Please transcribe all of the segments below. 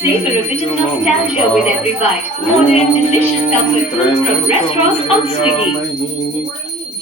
Savor a bit of nostalgia with every bite. Order delicious comfort food from restaurants on Swiggy.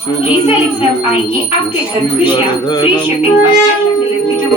Reselling सब आएंगी आपके घर खुशियाँ free shipping और special delivery जो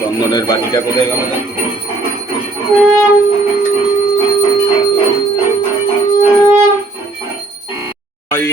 চন্দনের বাটিটা কোথায় গেল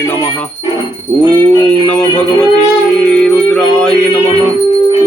नमः ओम नमः भगवते रुद्राय नमः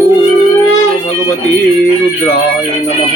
ओम भगवते रुद्राय नमः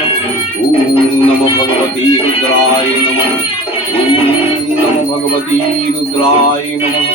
ओम नमः भगवते रुद्राय नमः ओम नमः भगवते रुद्राय नमः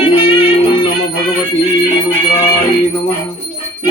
ओम नमः भगवते रुद्राय नमः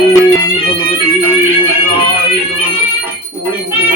ओम भगवते रुद्राय नमः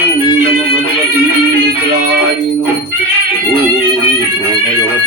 ओम नमः भगवते रुद्राय नमः ओम भगवती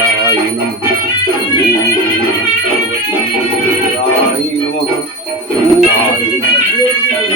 रुद्राय नमः ओम भगवती रुद्राय नमः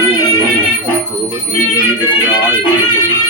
ओम भगवती रुद्राय नमः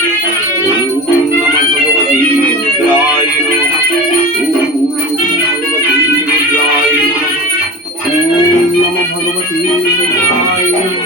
ओम नमः भगवती रुद्राय नमः ओम भगवती रुद्राय नमः ओम नमः भगवती रुद्राय नमः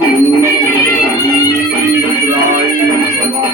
ओम नमः भगवती रुद्राय नमः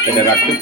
এটা রাখতে